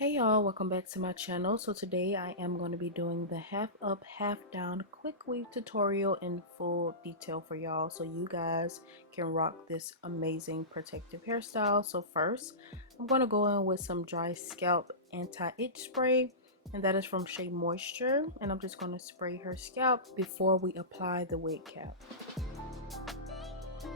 Hey y'all, welcome back to my channel. So today I am going to be doing the half up half down quick weave tutorial in full detail for y'all so you guys can rock this amazing protective hairstyle. So first I'm going to go in with some dry scalp anti-itch spray, and that is from Shea Moisture, and I'm just going to spray her scalp before we apply the wig cap.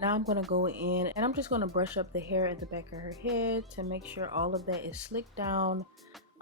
Now I'm going to go in and I'm just going to brush up the hair at the back of her head to make sure all of that is slicked down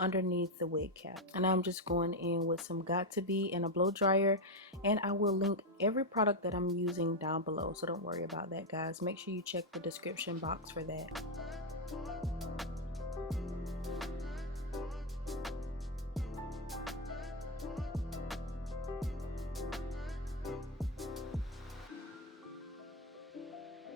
underneath the wig cap. And I'm just going in with some Got To Be and a blow dryer, and I will link every product that I'm using down below, so don't worry about that, guys. Make sure you check the description box for that.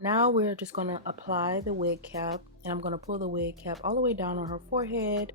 Now we're just going to apply the wig cap, and I'm going to pull the wig cap all the way down on her forehead.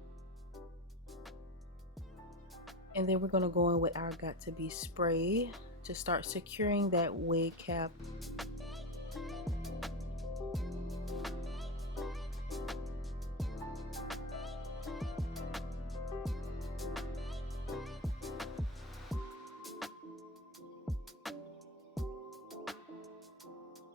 And then we're going to go in with our Got To Be spray to start securing that wig cap.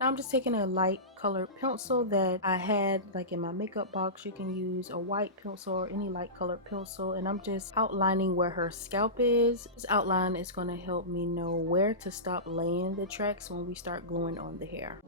Now I'm just taking a light colored pencil that I had like in my makeup box. You can use a white pencil or any light colored pencil, and I'm just outlining where her scalp is. This outline is going to help me know where to stop laying the tracks when we start gluing on the hair.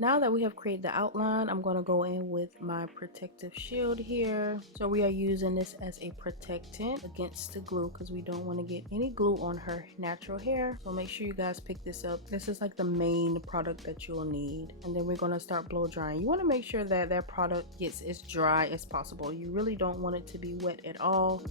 Now that we have created the outline, I'm going to go in with my protective shield here. So we are using this as a protectant against the glue because we don't want to get any glue on her natural hair. So make sure you guys pick this up. This is like the main product that you'll need. And then we're going to start blow drying. You want to make sure that that product gets as dry as possible. You really don't want it to be wet at all.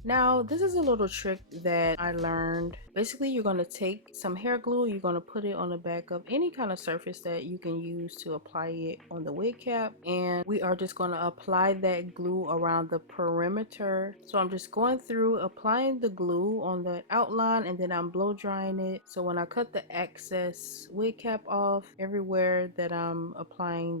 Now, this is a little trick that I learned. Basically, you're going to take some hair glue, you're going to put it on the back of any kind of surface that you can use to apply it on the wig cap, and we are just going to apply that glue around the perimeter. So I'm just going through applying the glue on the outline, and then I'm blow drying it. So when I cut the excess wig cap off, everywhere that I'm applying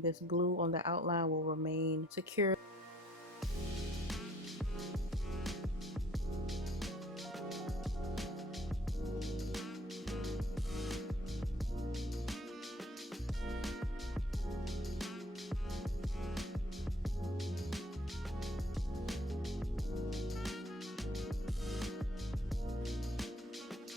this glue on the outline will remain secure.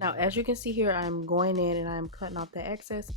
Now, as you can see here, I'm going in and I'm cutting off the excess.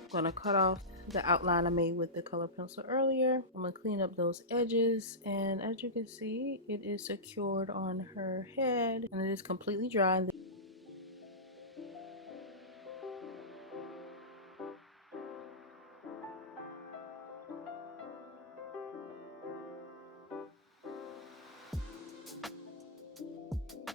I'm gonna cut off the outline I made with the color pencil earlier. I'm gonna clean up those edges, and as you can see, it is secured on her head and it is completely dry.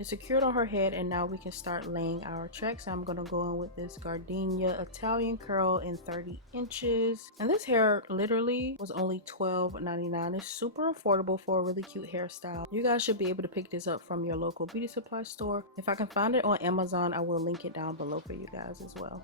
It's secured on her head, and now we can start laying our tracks. I'm gonna go in with this Gardenia Italian curl in 30 inches. And this hair literally was only $12.99. It's super affordable for a really cute hairstyle. You guys should be able to pick this up from your local beauty supply store. If I can find it on Amazon, I will link it down below for you guys as well.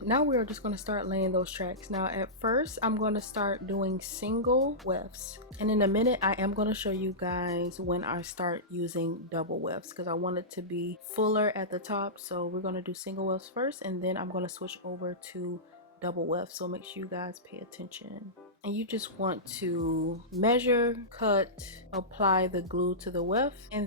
Now we are just going to start laying those tracks. Now at first I'm going to start doing single wefts, and in a minute I am going to show you guys when I start using double wefts because I want it to be fuller at the top. So we're going to do single wefts first, and then I'm going to switch over to double wefts, so make sure you guys pay attention. And you just want to measure, cut, apply the glue to the weft, and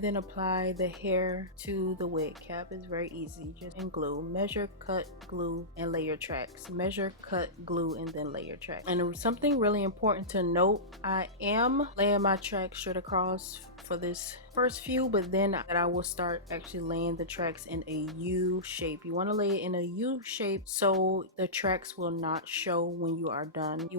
then apply the hair to the wig cap. It's very easy. Just in glue, measure, cut, glue, and lay your tracks. Measure, cut, glue, and then lay your tracks. And something really important to note, I am laying my tracks straight across for this first few, but then I will start actually laying the tracks in a U shape. You want to lay it in a U shape so the tracks will not show when you are done. You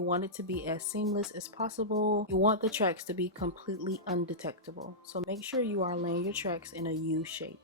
want it to be as seamless as possible. You want the tracks to be completely undetectable. So make sure you are laying your tracks in a U shape.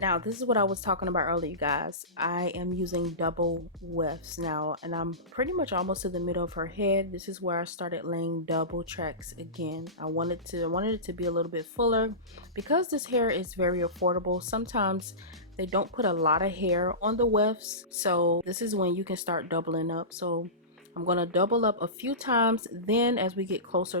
Now, this is what I was talking about earlier, you guys. I am using double wefts now, and I'm pretty much almost to the middle of her head. This is where I started laying double tracks again. I wanted it to be a little bit fuller because this hair is very affordable. Sometimes they don't put a lot of hair on the wefts, so this is when you can start doubling up. So I'm going to double up a few times, then as we get closer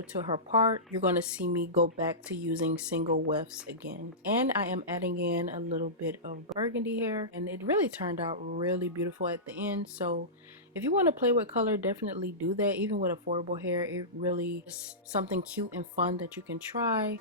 to her part, you're going to see me go back to using single wefts again. And I am adding in a little bit of burgundy hair, and it really turned out really beautiful at the end. So if you want to play with color, definitely do that. Even with affordable hair, it really is something cute and fun that you can try.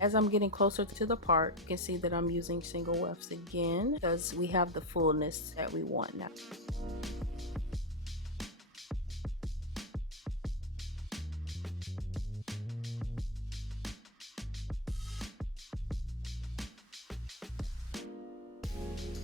As I'm getting closer to the part, you can see that I'm using single wefts again because we have the fullness that we want now.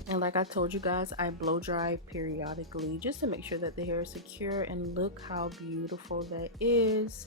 And like I told you guys, I blow dry periodically just to make sure that the hair is secure, and look how beautiful that is.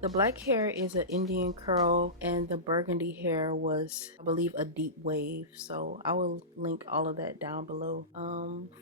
The black hair is an Indian curl, and the burgundy hair was, I believe, a deep wave. So I will link all of that down below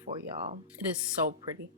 for y'all. It is so pretty.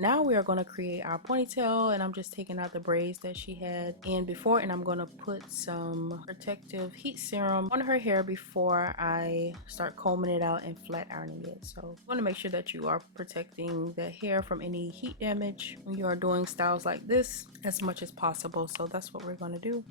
Now we are going to create our ponytail, and I'm just taking out the braids that she had in before, and I'm going to put some protective heat serum on her hair before I start combing it out and flat ironing it. So you want to make sure that you are protecting the hair from any heat damage when you are doing styles like this as much as possible. So that's what we're going to do.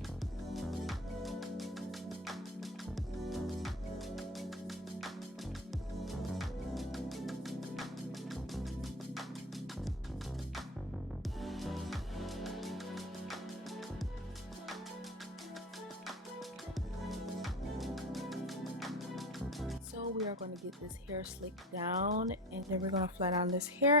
So we are going to get this hair slicked down, and then we're going to flat iron this hair.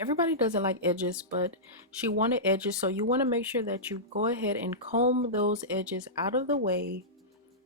Everybody doesn't like edges, but she wanted edges, so you want to make sure that you go ahead and comb those edges out of the way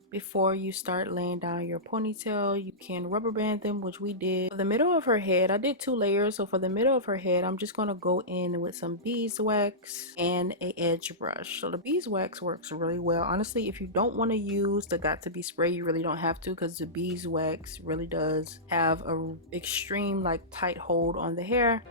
before you start laying down your ponytail. You can rubber band them, which we did. For the middle of her head, I did 2 layers, so for the middle of her head, I'm just going to go in with some beeswax and a edge brush. So the beeswax works really well. Honestly, if you don't want to use the got to be spray, you really don't have to, because the beeswax really does have a extreme like tight hold on the hair.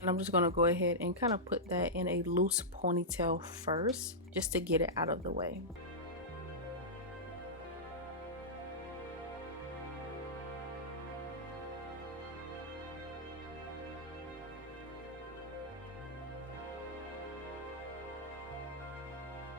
And I'm just going to go ahead and kind of put that in a loose ponytail first, just to get it out of the way.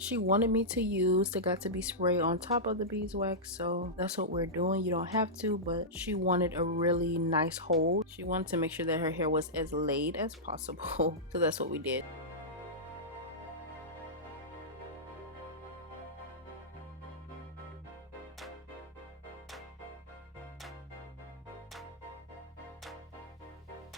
She wanted me to use the got to be spray on top of the beeswax, so that's what we're doing. You don't have to, but she wanted a really nice hold. She wanted to make sure that her hair was as laid as possible, so that's what we did.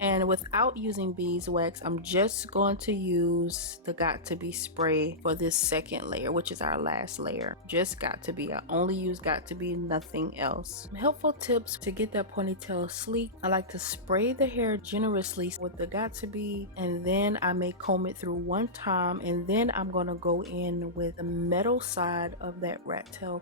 And without using beeswax, I'm just going to use the got to be spray for this second layer, which is our last layer. Just got to be. I only use got to be, nothing else. Some helpful tips to get that ponytail sleek. I like to spray the hair generously with the got to be, and then I may comb it through one time, and then I'm going to go in with the metal side of that Rattail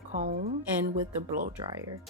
comb and with the blow dryer.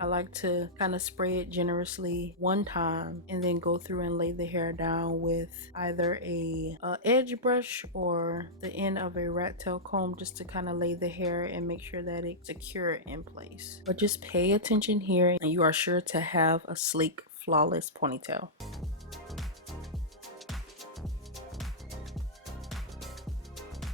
I like to kind of spray it generously one time and then go through and lay the hair down with either a edge brush or the end of a Rattail comb, just to kind of lay the hair and make sure that it's secure in place. But just pay attention here, and you are sure to have a sleek, flawless ponytail.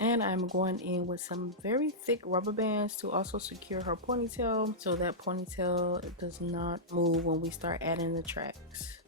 And I'm going in with some very thick rubber bands to also secure her ponytail, so that ponytail does not move when we start adding the tracks.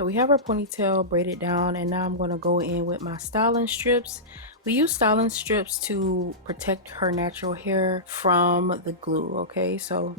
So we have our ponytail braided down, and now I'm going to go in with my styling strips. We use styling strips to protect her natural hair from the glue, okay? So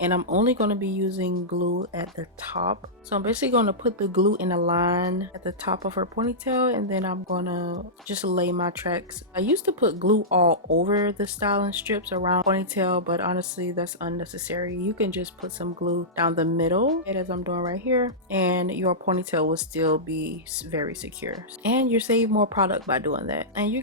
and I'm only going to be using glue at the top. So I'm basically going to put the glue in a line at the top of her ponytail, and then I'm going to just lay my tracks. I used to put glue all over the styling strips around ponytail, but honestly that's unnecessary. You can just put some glue down the middle, as I'm doing right here, and your ponytail will still be very secure, and you save more product by doing that. And you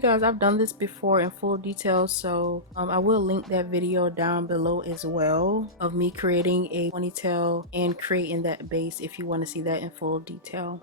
guys, I've done this before in full detail, so I will link that video down below as well of me creating a ponytail and creating that base if you want to see that in full detail.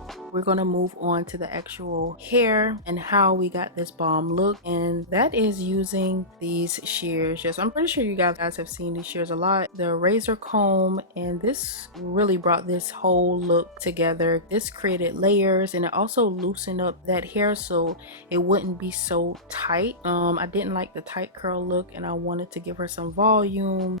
We're going to move on to the actual hair and how we got this bomb look, and that is using these shears. Yes, I'm pretty sure you guys have seen these shears a lot. The razor comb, and this really brought this whole look together. This created layers, and it also loosened up that hair so it wouldn't be so tight. I didn't like the tight curl look, and I wanted to give her some volume,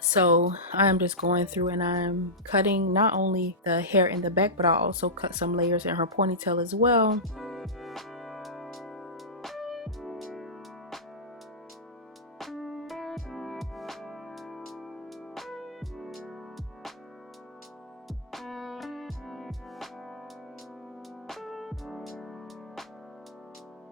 so I'm just going through and I'm cutting not only the hair in the back, but I also cut some layers in her ponytail as well.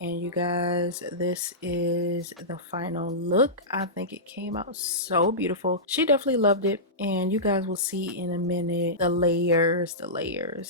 And you guys, this is the final look. I think it came out so beautiful. She definitely loved it, and you guys will see in a minute the layers.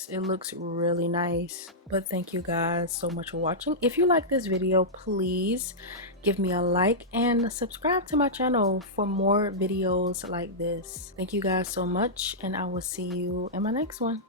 It looks really nice. But thank you guys so much for watching. If you like this video, please give me a like and subscribe to my channel for more videos like this. Thank you guys so much, and I will see you in my next one.